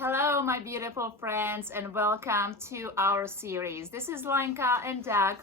Hello, my beautiful friends, and welcome to our series. This is Lenka and Doug,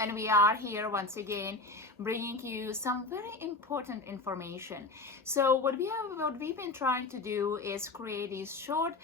and we are here once again bringing you some very important information. So what we've been trying to do is create these short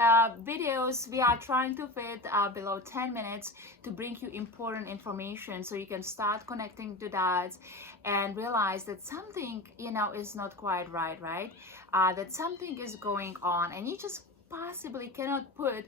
videos. We are trying to fit below 10 minutes to bring you important information so you can start connecting the dots and realize that something is not quite right, that something is going on and you just possibly cannot put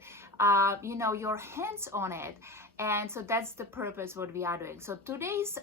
your hands on it. And so that's the purpose what we are doing. So today's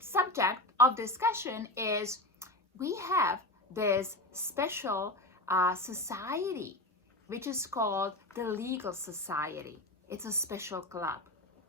subject of discussion is we have this special society which is called the legal society. It's a special club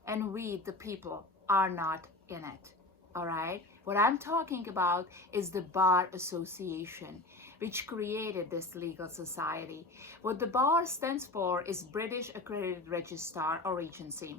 and we the people are not in it. All right, what I'm talking about is the Bar Association, which created this legal society. What the bar stands for is British Accredited Registrar or Agency,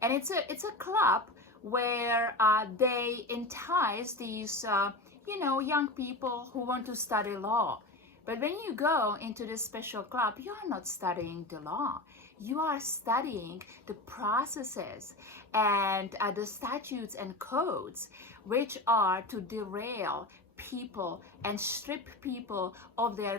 and it's a club where they entice these young people who want to study law. But when you go into this special club, you are not studying the law. You are studying the processes and the statutes and codes which are to derail people and strip people of their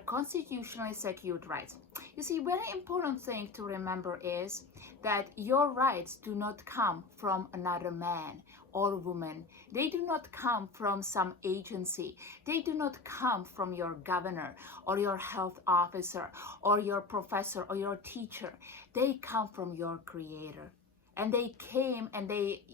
constitutionally secured rights. You see, very important thing to remember is that your rights do not come from another man or woman. They do not come from some agency. They do not come from your governor or your health officer or your professor or your teacher. They come from your creator. And they came and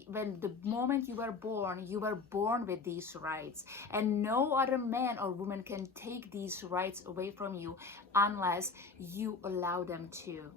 when the moment you were born with these rights. And no other man or woman can take these rights away from you unless you allow them to.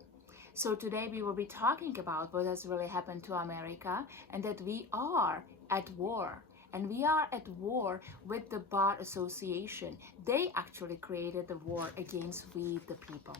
So today we will be talking about what has really happened to America and that we are at war. And we are at war with the Bar Association. They actually created the war against we the people.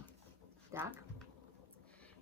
Doug?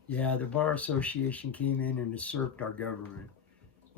Yeah, the Bar Association came in and usurped our government.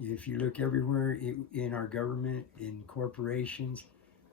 If you look everywhere in our government, in corporations,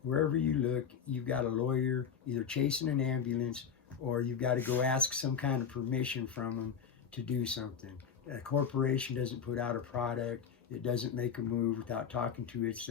wherever you look, you've got a lawyer either chasing an ambulance or you've got to go ask some kind of permission from them to do something. A corporation doesn't put out a product, it doesn't make a move without talking to its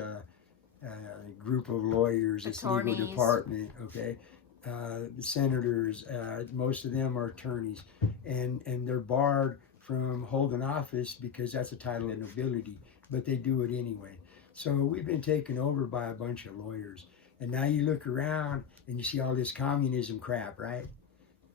group of lawyers, its legal department, okay? The senators, most of them are attorneys, and they're barred from holding office because that's a title of nobility, but they do it anyway. So we've been taken over by a bunch of lawyers. And now you look around and you see all this communism crap, right?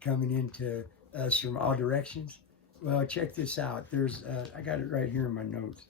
Coming into us from all directions. Well, check this out. There's, I got it right here in my notes.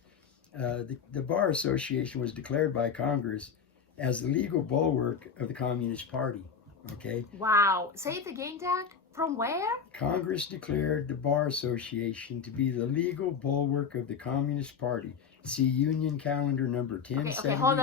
The Bar Association was declared by Congress as the legal bulwark of the Communist Party. Okay. Wow. Say it again, Doug. From where? Congress declared the Bar Association to be the legal bulwark of the Communist Party. See Union Calendar number 1078. Okay, hold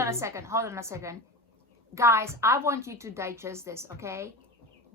on a second. Guys, I want you to digest this, okay?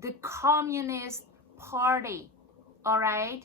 The Communist Party, all right?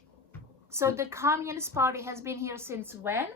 So the Communist Party has been here since when?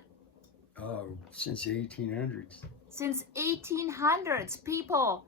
Oh, since the 1800s. Since 1800s, people.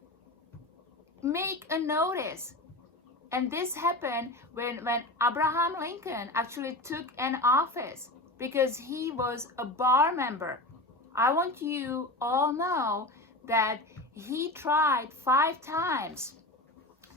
Make a notice. And this happened when Abraham Lincoln actually took an office because he was a bar member. I want you all know that he tried 5 times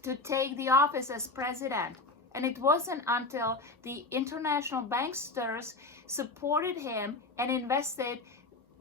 to take the office as president. And it wasn't until the international banksters supported him and invested,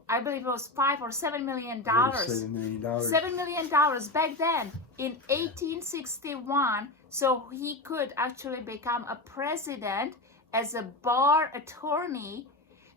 I believe it was $5 or $7 million. $7 million. $7 million back then in 1861, so he could actually become a president as a bar attorney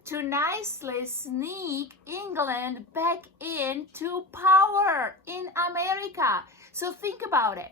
to nicely sneak England back into power in America. So think about it.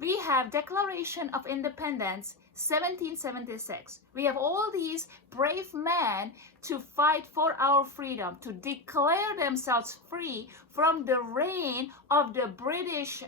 We have Declaration of Independence 1776. We have all these brave men to fight for our freedom, to declare themselves free from the reign of the British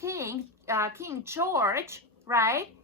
King, King George, right?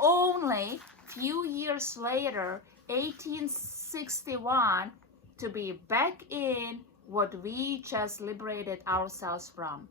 Only few years later, 1861, to be back in what we just liberated ourselves from.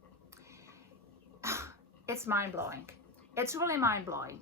It's mind-blowing. It's really mind-blowing.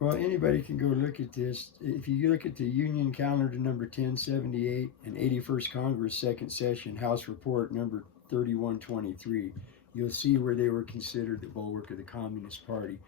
Well, anybody can go look at this. If you look at the Union Calendar number 1078 and 81st Congress second session House Report number 3123, you'll see where they were considered the bulwark of the Communist Party,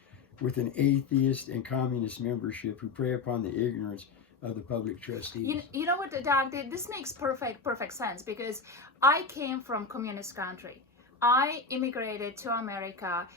with an atheist and communist membership who prey upon the ignorance of the public trustees. You know what, Doug? This makes perfect sense, because I came from communist country. I immigrated to America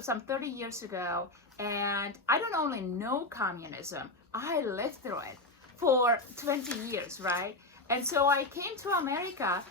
some 30 years ago, and I don't only know communism, I lived through it for 20 years, right? And so I came to America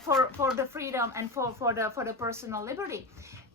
for the freedom and for the personal liberty.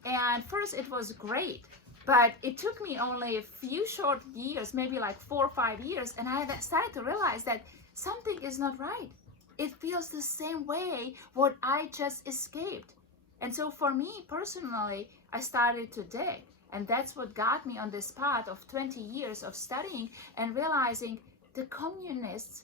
And first it was great, but it took me only a few short years, maybe like 4 or 5 years, and I started to realize that something is not right. It feels the same way what I just escaped. And so for me personally, I started today. And that's what got me on this path of 20 years of studying and realizing the communists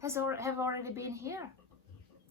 have already been here.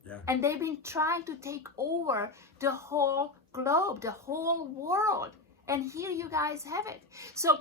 Yeah. And they've been trying to take over the whole globe, the whole world. And here you guys have it. So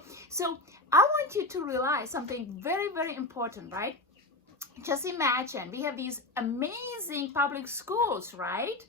I want you to realize something very, very important, right? Just imagine, we have these amazing public schools, right?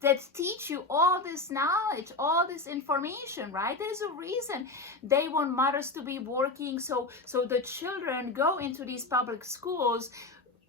That teach you all this knowledge, all this information, right? There's a reason they want mothers to be working, so the children go into these public schools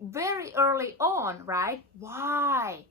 very early on, right? Why?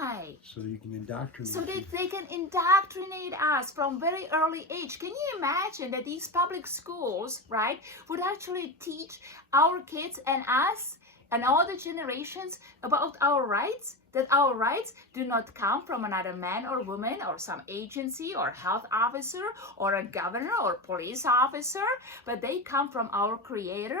So you can indoctrinate. So that they can indoctrinate us from very early age. Can you imagine that these public schools, right, would actually teach our kids and us and all the generations about our rights? That our rights do not come from another man or woman or some agency or health officer or a governor or police officer, but they come from our Creator,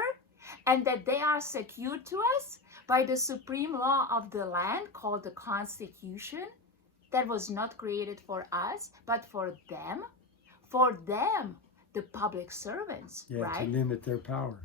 and that they are secured to us by the supreme law of the land called the Constitution, that was not created for us, but for them. For them, the public servants, right? To limit their power.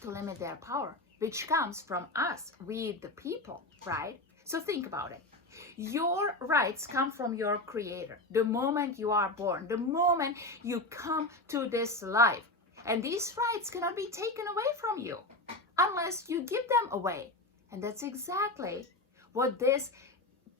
To limit their power, which comes from us, we the people, right? So think about it. Your rights come from your Creator. The moment you are born, the moment you come to this life. And these rights cannot be taken away from you unless you give them away. And that's exactly what this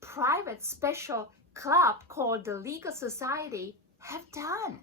private special club called the Legal Society have done.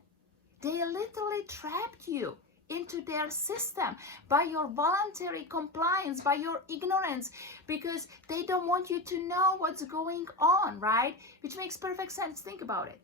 They literally trapped you into their system by your voluntary compliance, by your ignorance, because they don't want you to know what's going on, right? Which makes perfect sense. Think about it.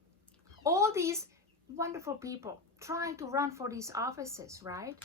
All these wonderful people trying to run for these offices, right?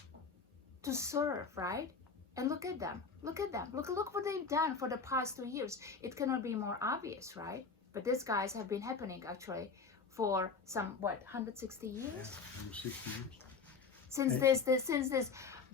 To serve, right? And look at them. Look at them. Look what they've done for the past 2 years. It cannot be more obvious, right? But these guys have been happening actually for some, 160 years? Yeah, 160 years. Since this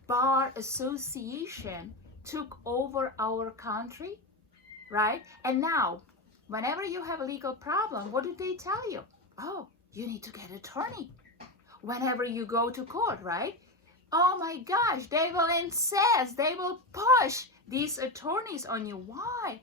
bar association took over our country, right? And now, whenever you have a legal problem, what do they tell you? Oh, you need to get an attorney. Whenever you go to court, right? Oh my gosh, they will insist, they will push these attorneys on you. Why?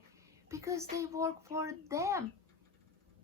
Because they work for them.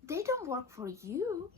They don't work for you.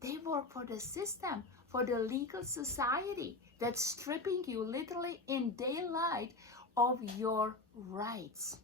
They work for the system, for the legal society that's stripping you literally in daylight of your rights.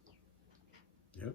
Yep.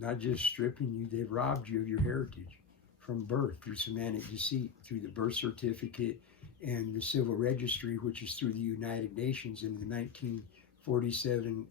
Not just stripping you, they've robbed you of your heritage from birth through semantic deceit, through the birth certificate and the civil registry, which is through the United Nations in the 1947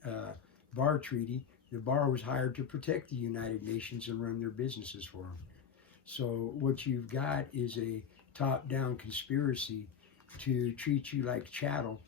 Bar Treaty. The bar was hired to protect the United Nations and run their businesses for them. So what you've got is a top-down conspiracy to treat you like chattel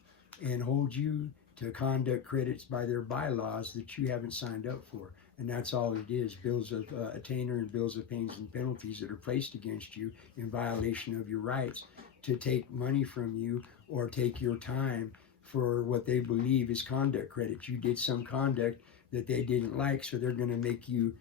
and hold you to conduct credits by their bylaws that you haven't signed up for. And that's all it is, bills of attainder and bills of pains and penalties that are placed against you in violation of your rights to take money from you or take your time for what they believe is conduct credits. You did some conduct that they didn't like, so they're going to make you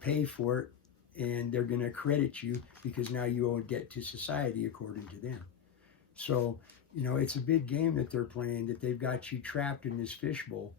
pay for it, and they're going to credit you because now you owe a debt to society according to them. So, you know, it's a big game that they're playing, that they've got you trapped in this fishbowl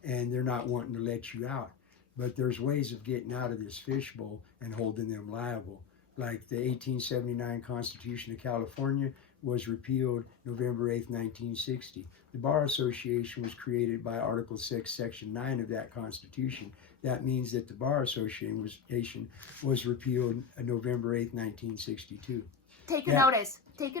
and they're not wanting to let you out. But there's ways of getting out of this fishbowl and holding them liable. Like the 1879 Constitution of California was repealed November 8th, 1960. The Bar Association was created by Article 6, Section 9 of that Constitution. That means that the Bar Association was repealed November 8th, 1962. Take a That- notice. Take a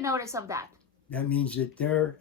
notice of that. That means that their